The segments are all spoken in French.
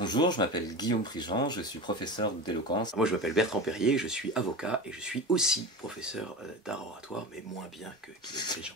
Bonjour, je m'appelle Guillaume Prigent, je suis professeur d'éloquence. Moi je m'appelle Bertrand Perrier, je suis avocat et je suis aussi professeur d'art oratoire, mais moins bien que Guillaume Prigent.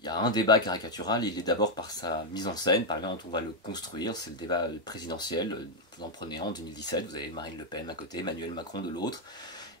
Il y a un débat caricatural, il est d'abord par sa mise en scène, par là dont on va le construire, c'est le débat présidentiel. Vous en prenez un en 2017, vous avez Marine Le Pen à côté, Emmanuel Macron de l'autre.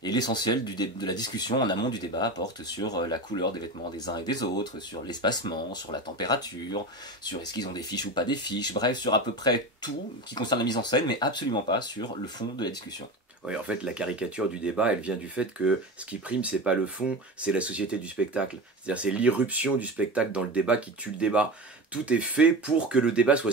Et l'essentiel de la discussion en amont du débat porte sur la couleur des vêtements des uns et des autres, sur l'espacement, sur la température, sur est-ce qu'ils ont des fiches ou pas des fiches, bref, sur à peu près tout qui concerne la mise en scène, mais absolument pas sur le fond de la discussion. Oui, en fait, la caricature du débat, elle vient du fait que ce qui prime, c'est pas le fond, c'est la société du spectacle. C'est-à-dire, c'est l'irruption du spectacle dans le débat qui tue le débat. Tout est fait pour que le débat soit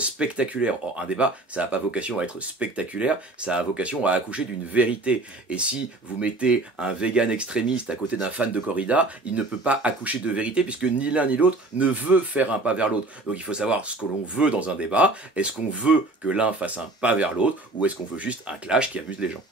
spectaculaire. Or, un débat, ça n'a pas vocation à être spectaculaire, ça a vocation à accoucher d'une vérité. Et si vous mettez un vegan extrémiste à côté d'un fan de corrida, il ne peut pas accoucher de vérité puisque ni l'un ni l'autre ne veut faire un pas vers l'autre. Donc il faut savoir ce que l'on veut dans un débat. Est-ce qu'on veut que l'un fasse un pas vers l'autre ou est-ce qu'on veut juste un clash qui amuse les gens ?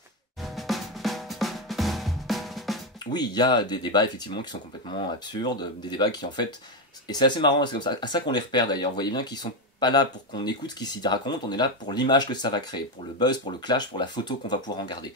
Oui, il y a des débats effectivement qui sont complètement absurdes, des débats qui en fait, et c'est assez marrant, c'est comme ça, à ça qu'on les repère d'ailleurs, vous voyez bien qu'ils sont pas là pour qu'on écoute ce qu'ils s'y racontent, on est là pour l'image que ça va créer, pour le buzz, pour le clash, pour la photo qu'on va pouvoir en garder.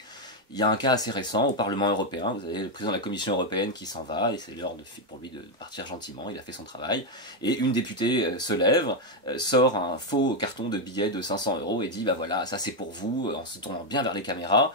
Il y a un cas assez récent au Parlement européen, vous avez le président de la Commission européenne qui s'en va, et c'est l'heure pour lui de partir gentiment, il a fait son travail, et une députée se lève, sort un faux carton de billets de 500 € et dit, bah voilà, ça c'est pour vous, en se tournant bien vers les caméras,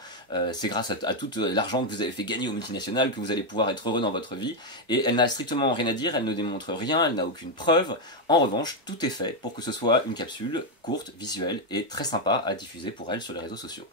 c'est grâce à tout l'argent que vous avez fait gagner aux multinationales que vous allez pouvoir être heureux dans votre vie, et elle n'a strictement rien à dire, elle ne démontre rien, elle n'a aucune preuve, en revanche, tout est fait pour que ce soit une capsule courte, visuelle, et très sympa à diffuser pour elle sur les réseaux sociaux.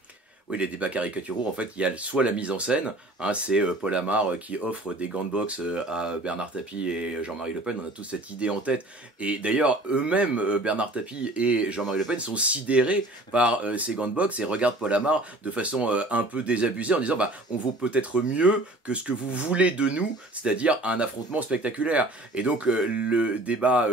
Oui, les débats caricaturaux, en fait, il y a soit la mise en scène, hein, c'est Paul Amar qui offre des gants de boxe à Bernard Tapie et Jean-Marie Le Pen, on a tous cette idée en tête. Et d'ailleurs, eux-mêmes, Bernard Tapie et Jean-Marie Le Pen, sont sidérés par ces gants de boxe et regardent Paul Amar de façon un peu désabusée en disant bah, on vaut peut-être mieux que ce que vous voulez de nous, c'est-à-dire un affrontement spectaculaire. Et donc, le débat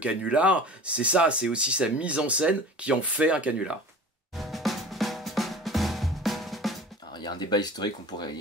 canular, c'est ça, c'est aussi sa mise en scène qui en fait un canular. Il y a un débat historique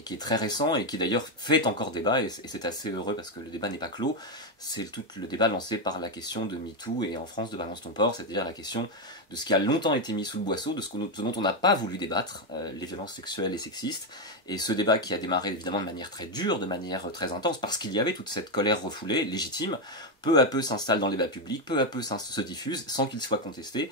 qui est très récent et qui d'ailleurs fait encore débat, et c'est assez heureux parce que le débat n'est pas clos. C'est tout le débat lancé par la question de MeToo et en France de Balance ton porc, c'est-à-dire la question de ce qui a longtemps été mis sous le boisseau, de ce dont on n'a pas voulu débattre, les violences sexuelles et sexistes. Et ce débat qui a démarré évidemment de manière très dure, de manière très intense, parce qu'il y avait toute cette colère refoulée, légitime, peu à peu s'installe dans le débat public, peu à peu se diffuse, sans qu'il soit contesté.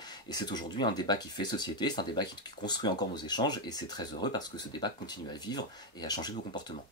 Et c'est aujourd'hui un débat qui fait société, c'est un débat qui construit encore nos échanges, et c'est très heureux parce que ce débat continue à vivre et à changer nos comportements.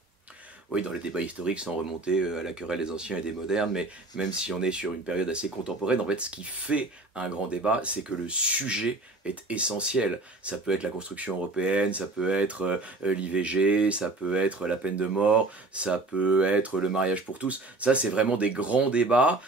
Oui, dans les débats historiques, sans remonter à la querelle des anciens et des modernes, mais même si on est sur une période assez contemporaine, en fait, ce qui fait un grand débat, c'est que le sujet est essentiel. Ça peut être la construction européenne, ça peut être l'IVG, ça peut être la peine de mort, ça peut être le mariage pour tous. Ça, c'est vraiment des grands débats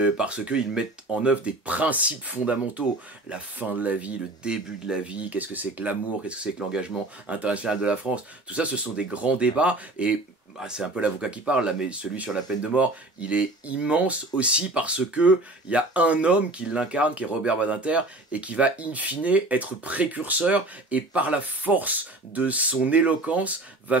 parce qu'ils mettent en œuvre des principes fondamentaux. La fin de la vie, le début de la vie, qu'est-ce que c'est que l'amour, qu'est-ce que c'est que l'engagement international de la France. Tout ça, ce sont des grands débats et c'est un peu l'avocat qui parle là, mais celui sur la peine de mort, il est immense aussi parce que il y a un homme qui l'incarne, qui est Robert Badinter, et qui va in fine être précurseur et par la force de son éloquence va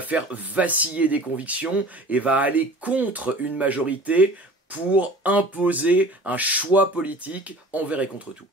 faire vaciller des convictions et va aller contre une majorité pour imposer un choix politique envers et contre tout.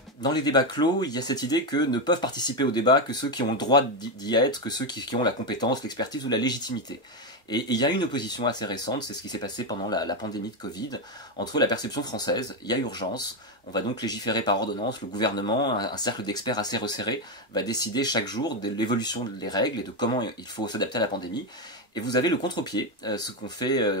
Dans les débats clos, il y a cette idée que ne peuvent participer au débat que ceux qui ont le droit d'y être, que ceux qui ont la compétence, l'expertise ou la légitimité. Et il y a une opposition assez récente, c'est ce qui s'est passé pendant la pandémie de Covid, entre la perception française, il y a urgence, on va donc légiférer par ordonnance, le gouvernement, un cercle d'experts assez resserré, va décider chaque jour de l'évolution des règles et de comment il faut s'adapter à la pandémie. Et vous avez le contre-pied, ce qu'ont fait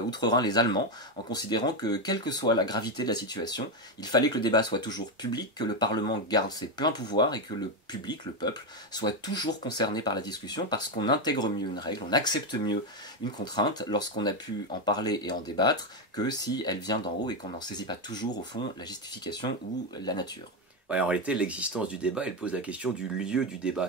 outre-Rhin les Allemands, en considérant que, quelle que soit la gravité de la situation, il fallait que le débat soit toujours public, que le Parlement garde ses pleins pouvoirs et que le public, le peuple, soit toujours concerné par la discussion parce qu'on intègre mieux une règle, on accepte mieux une contrainte lorsqu'on a pu en parler et en débattre que si elle vient d'en haut et qu'on n'en saisit pas toujours, au fond, la justification ou la nature. Ouais, en réalité, l'existence du débat, elle pose la question du lieu du débat.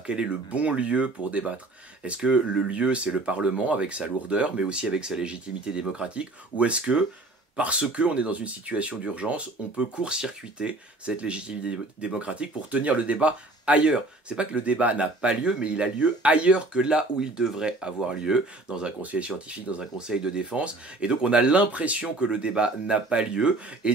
Quel est le bon lieu pour débattre? Est-ce que le lieu, c'est le Parlement avec sa lourdeur, mais aussi avec sa légitimité démocratique? Ou est-ce que parce qu'on est dans une situation d'urgence, on peut court-circuiter cette légitimité démocratique pour tenir le débat ailleurs. C'est pas que le débat n'a pas lieu, mais il a lieu ailleurs que là où il devrait avoir lieu, dans un conseil scientifique, dans un conseil de défense. Et donc on a l'impression que le débat n'a pas lieu, et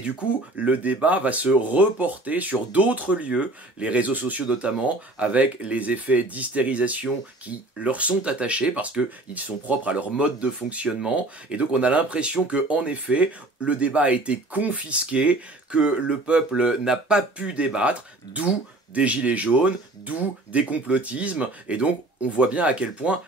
du coup le débat va se reporter sur d'autres lieux, les réseaux sociaux notamment, avec les effets d'hystérisation qui leur sont attachés, parce qu'ils sont propres à leur mode de fonctionnement. Et donc on a l'impression que, en effet, le débat a été confisqué, que le peuple n'a pas pu débattre, d'où des gilets jaunes, d'où des complotismes, et donc on voit bien à quel point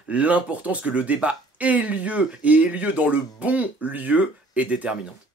l'importance que le débat ait lieu, et ait lieu dans le bon lieu, est déterminante.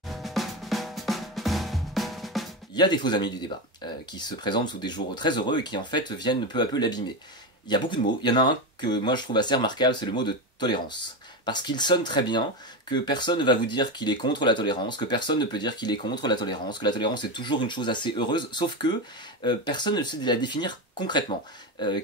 Il y a des faux amis du débat, qui se présentent sous des jours très heureux et qui en fait viennent peu à peu l'abîmer. Il y a beaucoup de mots, il y en a un que moi je trouve assez remarquable, c'est le mot de tolérance. Parce qu'il sonne très bien, que personne ne va vous dire qu'il est contre la tolérance, que personne ne peut dire qu'il est contre la tolérance, que la tolérance est toujours une chose assez heureuse, sauf que personne ne sait la définir concrètement.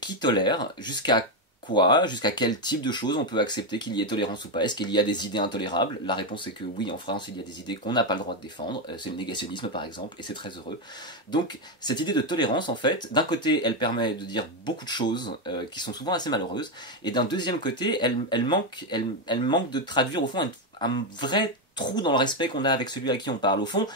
Qui tolère, jusqu'à quoi, jusqu'à quel type de choses on peut accepter qu'il y ait tolérance ou pas? Est-ce qu'il y a des idées intolérables? La réponse est que oui, en France, il y a des idées qu'on n'a pas le droit de défendre. C'est le négationnisme, par exemple, et c'est très heureux. Donc, cette idée de tolérance, en fait, d'un côté, elle permet de dire beaucoup de choses qui sont souvent assez malheureuses, et d'un deuxième côté, elle manque de traduire, au fond, un vrai trou dans le respect qu'on a avec celui à qui on parle. Au fond,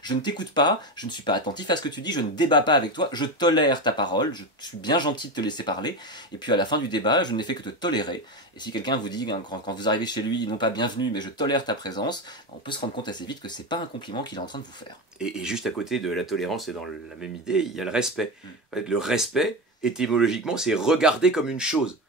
je ne t'écoute pas, je ne suis pas attentif à ce que tu dis, je ne débat pas avec toi, je tolère ta parole, je suis bien gentil de te laisser parler, et puis à la fin du débat, je n'ai fait que te tolérer. Et si quelqu'un vous dit, quand vous arrivez chez lui, non pas bienvenue, mais je tolère ta présence, on peut se rendre compte assez vite que c'est pas un compliment qu'il est en train de vous faire. Et juste à côté de la tolérance, et dans la même idée, il y a le respect. En fait, le respect, étymologiquement, c'est regarder comme une chose.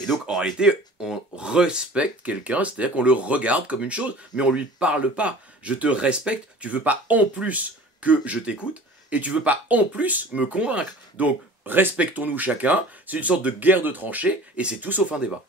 Et donc, en réalité, on respecte quelqu'un, c'est-à-dire qu'on le regarde comme une chose, mais on lui parle pas. Je te respecte, tu veux pas en plus que je t'écoute, et tu veux pas en plus me convaincre. Donc, respectons-nous chacun, c'est une sorte de guerre de tranchées, et c'est tout sauf un débat.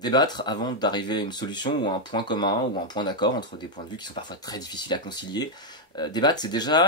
Débattre avant d'arriver à une solution ou à un point commun ou à un point d'accord entre des points de vue qui sont parfois très difficiles à concilier. Débattre, c'est déjà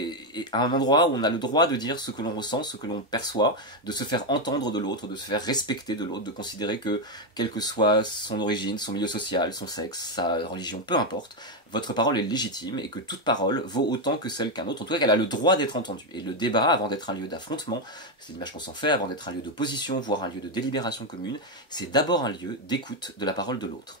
à un endroit où on a le droit de dire ce que l'on ressent, ce que l'on perçoit, de se faire entendre de l'autre, de se faire respecter de l'autre, de considérer que, quelle que soit son origine, son milieu social, son sexe, sa religion, peu importe, votre parole est légitime et que toute parole vaut autant que celle qu'un autre, en tout cas qu'elle a le droit d'être entendue. Et le débat, avant d'être un lieu d'affrontement, c'est l'image qu'on s'en fait, avant d'être un lieu d'opposition, voire un lieu de délibération commune, c'est d'abord un lieu d'écoute de la parole de l'autre.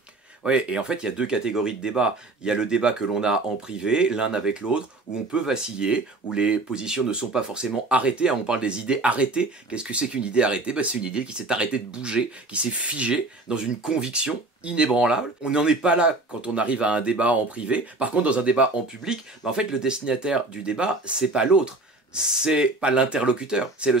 Oui, et en fait, il y a deux catégories de débats. Il y a le débat que l'on a en privé, l'un avec l'autre, où on peut vaciller, où les positions ne sont pas forcément arrêtées. On parle des idées arrêtées. Qu'est-ce que c'est qu'une idée arrêtée? C'est une idée qui s'est arrêtée de bouger, qui s'est figée dans une conviction inébranlable. On n'en est pas là quand on arrive à un débat en privé. Par contre, dans un débat en public, en fait, le destinataire du débat, c'est pas l'autre. C'est pas l'interlocuteur, c'est le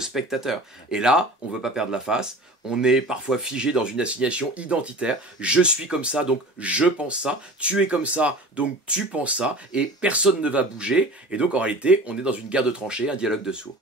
spectateur. Et là, on veut pas perdre la face. On est parfois figé dans une assignation identitaire. Je suis comme ça, donc je pense ça. Tu es comme ça, donc tu penses ça. Et personne ne va bouger. Et donc en réalité, on est dans une guerre de tranchées, un dialogue de sourds.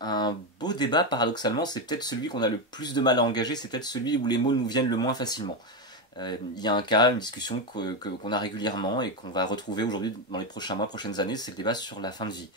Un beau débat, paradoxalement, c'est peut-être celui qu'on a le plus de mal à engager, c'est peut-être celui où les mots nous viennent le moins facilement. Il y a un cas, une discussion qu'on a régulièrement et qu'on va retrouver aujourd'hui dans les prochains mois, prochaines années, c'est le débat sur la fin de vie.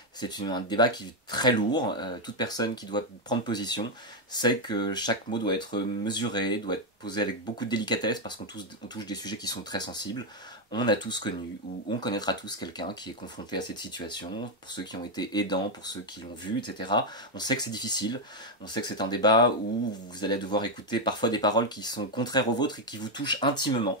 C'est un débat qui est très lourd. Toute personne qui doit prendre position sait que chaque mot doit être mesuré, doit être posé avec beaucoup de délicatesse parce qu'on touche des sujets qui sont très sensibles. On a tous connu, ou on connaîtra tous quelqu'un qui est confronté à cette situation, pour ceux qui ont été aidants, pour ceux qui l'ont vu, etc. On sait que c'est difficile, on sait que c'est un débat où vous allez devoir écouter parfois des paroles qui sont contraires aux vôtres et qui vous touchent intimement.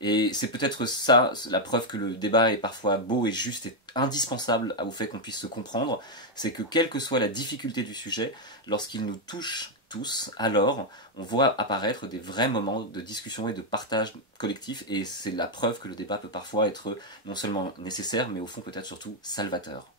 Et c'est peut-être ça, la preuve que le débat est parfois beau et juste et indispensable au fait qu'on puisse se comprendre, c'est que quelle que soit la difficulté du sujet, lorsqu'il nous touche tous, alors on voit apparaître des vrais moments de discussion et de partage collectif, et c'est la preuve que le débat peut parfois être non seulement nécessaire, mais au fond peut-être surtout salvateur.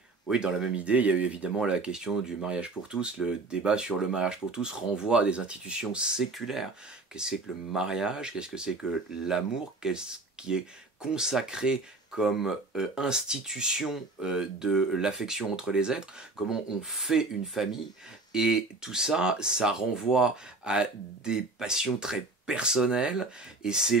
Oui, dans la même idée, il y a eu évidemment la question du mariage pour tous. Le débat sur le mariage pour tous renvoie à des institutions séculaires. Qu'est-ce que c'est que le mariage? Qu'est-ce que c'est que l'amour? Qu'est-ce qui est consacré comme institution de l'affection entre les êtres? Comment on fait une famille? Et tout ça, ça renvoie à des passions très personnelles. Et c'est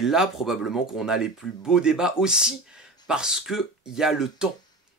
là probablement qu'on a les plus beaux débats aussi, parce qu'il y a le temps.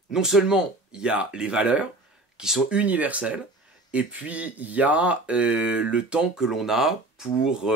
Non seulement il y a les valeurs qui sont universelles, et puis il y a le temps que l'on a pour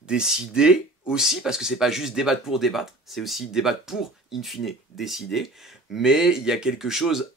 décider aussi parce que c'est pas juste débattre pour débattre, c'est aussi débattre pour, in fine, décider. Mais il y a quelque chose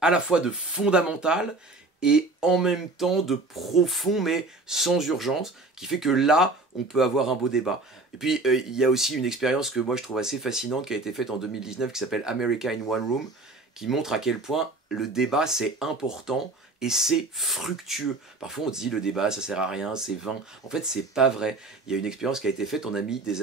à la fois de fondamental et en même temps de profond, mais sans urgence, qui fait que là, on peut avoir un beau débat. Et puis, il y a aussi une expérience que moi je trouve assez fascinante qui a été faite en 2019, qui s'appelle America in One Room, qui montre à quel point le débat c'est important et c'est fructueux. Parfois on dit le débat ça sert à rien, c'est vain. En fait c'est pas vrai. Il y a une expérience qui a été faite, on a mis des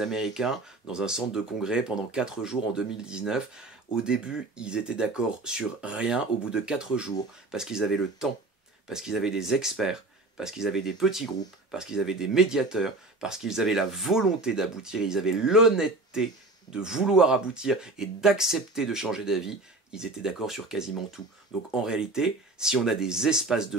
Américains dans un centre de congrès pendant 4 jours en 2019. Au début ils étaient d'accord sur rien, au bout de 4 jours, parce qu'ils avaient le temps, parce qu'ils avaient des experts, parce qu'ils avaient des petits groupes, parce qu'ils avaient des médiateurs, parce qu'ils avaient la volonté d'aboutir, ils avaient l'honnêteté de vouloir aboutir et d'accepter de changer d'avis, ils étaient d'accord sur quasiment tout. Donc en réalité, si on a des espaces de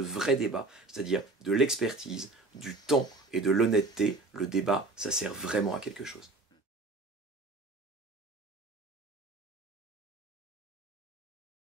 vrai débat, c'est-à-dire de l'expertise, du temps et de l'honnêteté, le débat, ça sert vraiment à quelque chose.